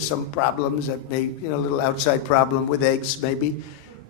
There's some problems that may, a little outside problem with eggs maybe.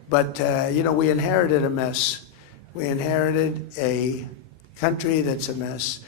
But, we inherited a mess. We inherited a country that's a mess.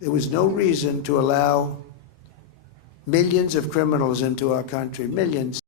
There was no reason to allow millions of criminals into our country, millions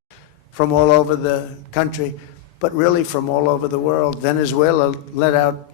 from all over the country, but really from all over the world. Venezuela let out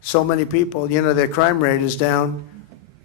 so many people. Their crime rate is down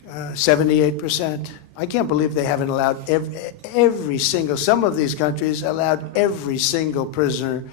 78%. I can't believe they haven't allowed every single, some of these countries allowed every single prisoner,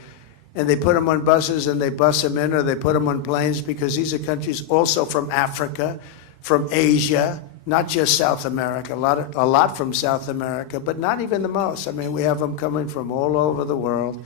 and they put them on buses and they bus them in, or they put them on planes, because these are countries also from Africa, from Asia, not just South America, a lot from South America, but not even the most. I mean, we have them coming from all over the world,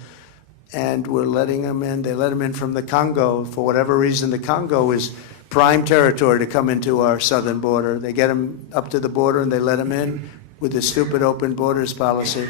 and we're letting them in. They let them in from the Congo. For whatever reason, the Congo is prime territory to come into our southern border. They get them up to the border and they let them in with the stupid open borders policy.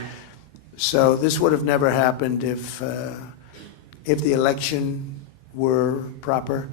So this would have never happened if the election were proper.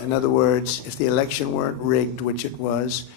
In other words, if the election weren't rigged, which it was,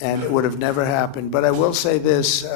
and it would have never happened. But I will say this,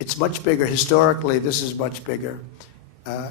it's much bigger. Historically, this is much bigger.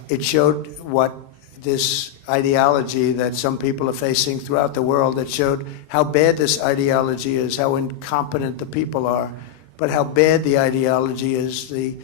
It showed what this ideology that some people are facing throughout the world, that showed how bad this ideology is, how incompetent the people are, but how bad the ideology is, the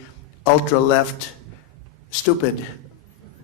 ultra-left stupid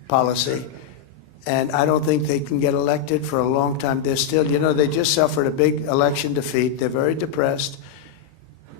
policy. And I don't think they can get elected for a long time. They're still, they just suffered a big election defeat. They're very depressed.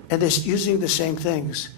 And they're using the same things.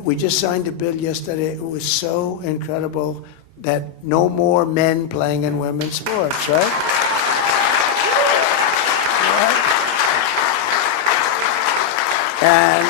We just signed a bill yesterday. It was so incredible that no more men playing in women's sports, right? And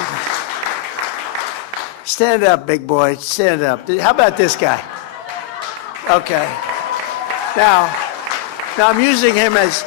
stand up, big boy, stand up. How about this guy? Okay. Now I'm using him as,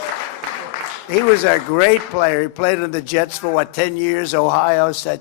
he was a great player. He played on the Jets for, 10 years? Ohio said,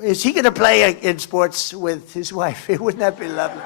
is he going to play in sports with his wife? Wouldn't that be lovely?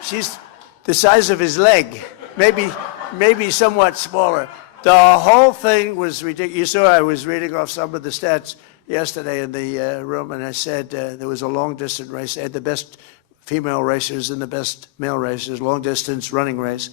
She's the size of his leg, maybe somewhat smaller. The whole thing was ridiculous. You saw I was reading off some of the stats yesterday in the room, and I said there was a long-distance race. They had the best female racers and the best male racers, long-distance running race.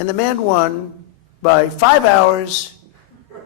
And the man won by 5 hours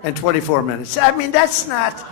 and 24 minutes. I mean, that's not...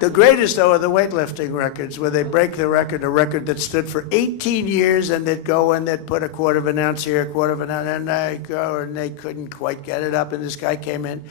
The greatest, though, are the weightlifting records, where they break the record, a record that stood for 18 years, and they'd go and they'd put a quarter of an ounce here, a quarter of an ounce, and they go, and they couldn't quite get it up, and this guy came in.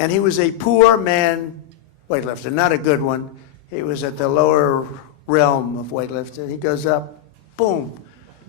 And he was a poor man weightlifter, not a good one. He was at the lower realm of weightlifting. He goes up, boom,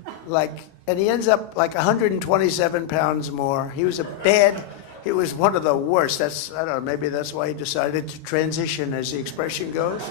and he ends up like 127 pounds more. He was He was one of the worst. I don't know, maybe that's why he decided to transition, as the expression goes.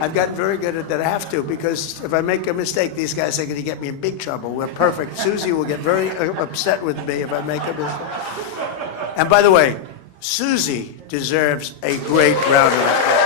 I've gotten very good at that. I have to, because if I make a mistake, these guys are going to get me in big trouble. We're perfect. Susie will get very upset with me if I make a mistake. And by the way, Susie deserves a great round of applause.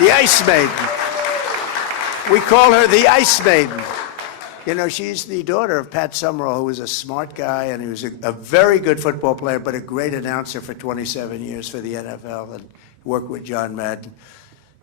The Ice Maiden. We call her the Ice Maiden. She's the daughter of Pat Summerall, who was a smart guy, and he was a very good football player, but a great announcer for 27 years for the NFL, and worked with John Madden.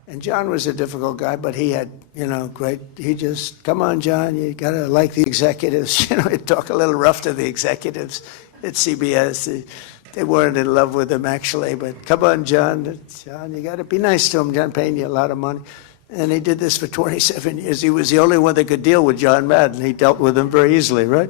And John was a difficult guy, but he had, he just, come on, John, you got to like the executives. He'd talk a little rough to the executives at CBS. They weren't in love with him, actually, but come on, John, you got to be nice to him. John paying you a lot of money. And he did this for 27 years. He was the only one that could deal with John Madden. He dealt with him very easily, right?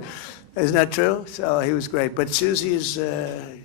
Isn't that true? So he was great. But Susie is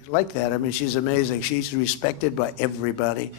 like that. I mean, she's amazing. She's respected by everybody.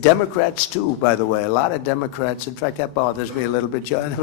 Democrats, too, by the way. A lot of Democrats. In fact, that bothers me a little bit, John.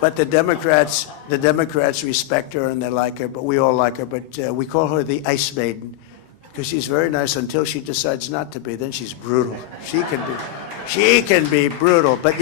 But the Democrats respect her and they like her. But we all like her. But we call her the Ice Maiden because she's very nice until she decides not to be. Then she's brutal. She can be brutal. But,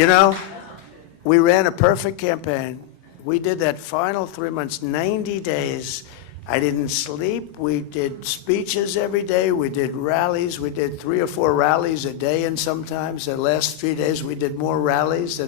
we ran a perfect campaign. We did that final 3 months, 90 days. I didn't sleep. We did speeches every day. We did rallies. We did 3 or 4 rallies a day, and sometimes the last 3 days we did more rallies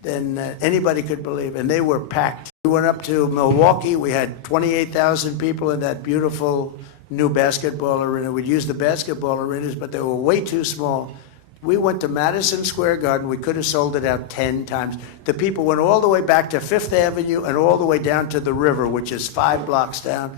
than anybody could believe, and they were packed. We went up to Milwaukee. We had 28,000 people in that beautiful new basketball arena. We'd use the basketball arenas, but they were way too small. We went to Madison Square Garden. We could have sold it out 10 times. The people went all the way back to Fifth Avenue and all the way down to the river, which is 5 blocks down.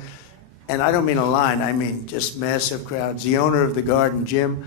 And I don't mean a line. I mean just massive crowds. The owner of the garden, Jim,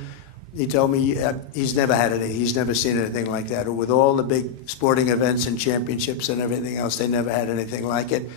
he told me he's never had it. He's never seen anything like that. With all the big sporting events and championships and everything else, they never had anything like it.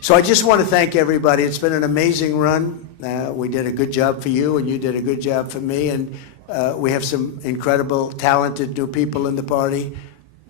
So I just want to thank everybody. It's been an amazing run. We did a good job for you, and you did a good job for me. And we have some incredible, talented new people in the party.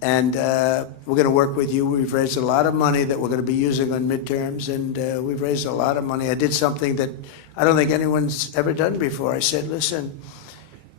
And we're going to work with you. We've raised a lot of money that we're going to be using on midterms. And we've raised a lot of money. I did something that I don't think anyone's ever done before. I said, listen,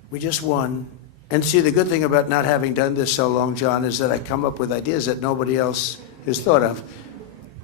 we just won. And see, the good thing about not having done this so long, John, is that I come up with ideas that nobody else has thought of.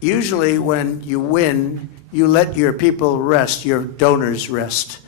Usually when you win, you let your people rest, your donors rest.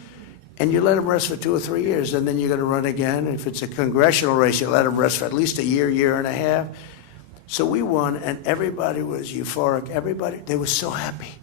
And you let them rest for 2 or 3 years, and then you're going to run again. If it's a congressional race, you let them rest for at least a year, year and a half. So we won, and everybody was euphoric. Everybody, they were so happy.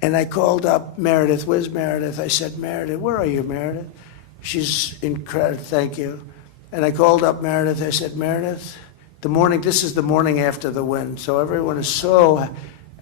And I called up Meredith. Where's Meredith? I said, Meredith, where are you, Meredith? She's incredible, thank you. And I called up Meredith. I said, Meredith, this is the morning after the win. So everyone is so,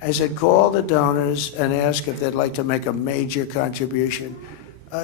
I said, call the donors and ask if they'd like to make a major contribution.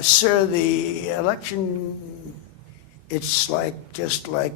Sir, the election, it's just like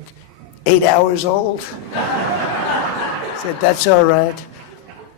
8 hours old. I said, that's all right.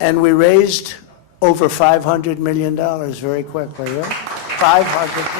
And we raised over $500 million very quickly, right? $500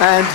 million.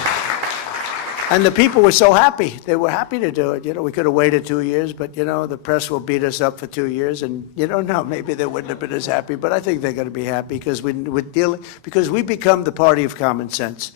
And the people were so happy. They were happy to do it. We could have waited 2 years, but, the press will beat us up for 2 years. And you don't know, maybe they wouldn't have been as happy. But I think they're going to be happy because because we become the party of common sense.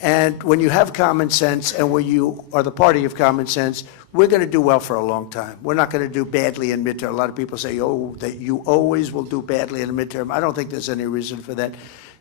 And when you have common sense and when you are the party of common sense, we're going to do well for a long time. We're not going to do badly in midterm. A lot of people say, that you always will do badly in a midterm. I don't think there's any reason for that.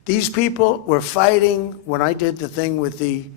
These people were fighting when I did the thing with the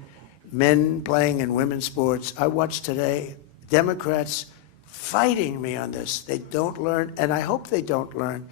men playing in women's sports. I watched today Democrats fighting me on this. They don't learn, and I hope they don't learn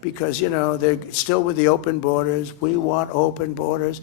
because, they're still with the open borders. We want open borders.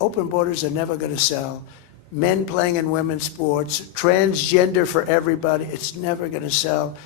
Open borders are never going to sell. Men playing in women's sports, transgender for everybody, it's never going to sell.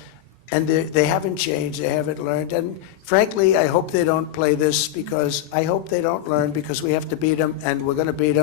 And they haven't changed, they haven't learned. And frankly, I hope they don't play this because I hope they don't learn because we have to beat them, and we're going to beat them.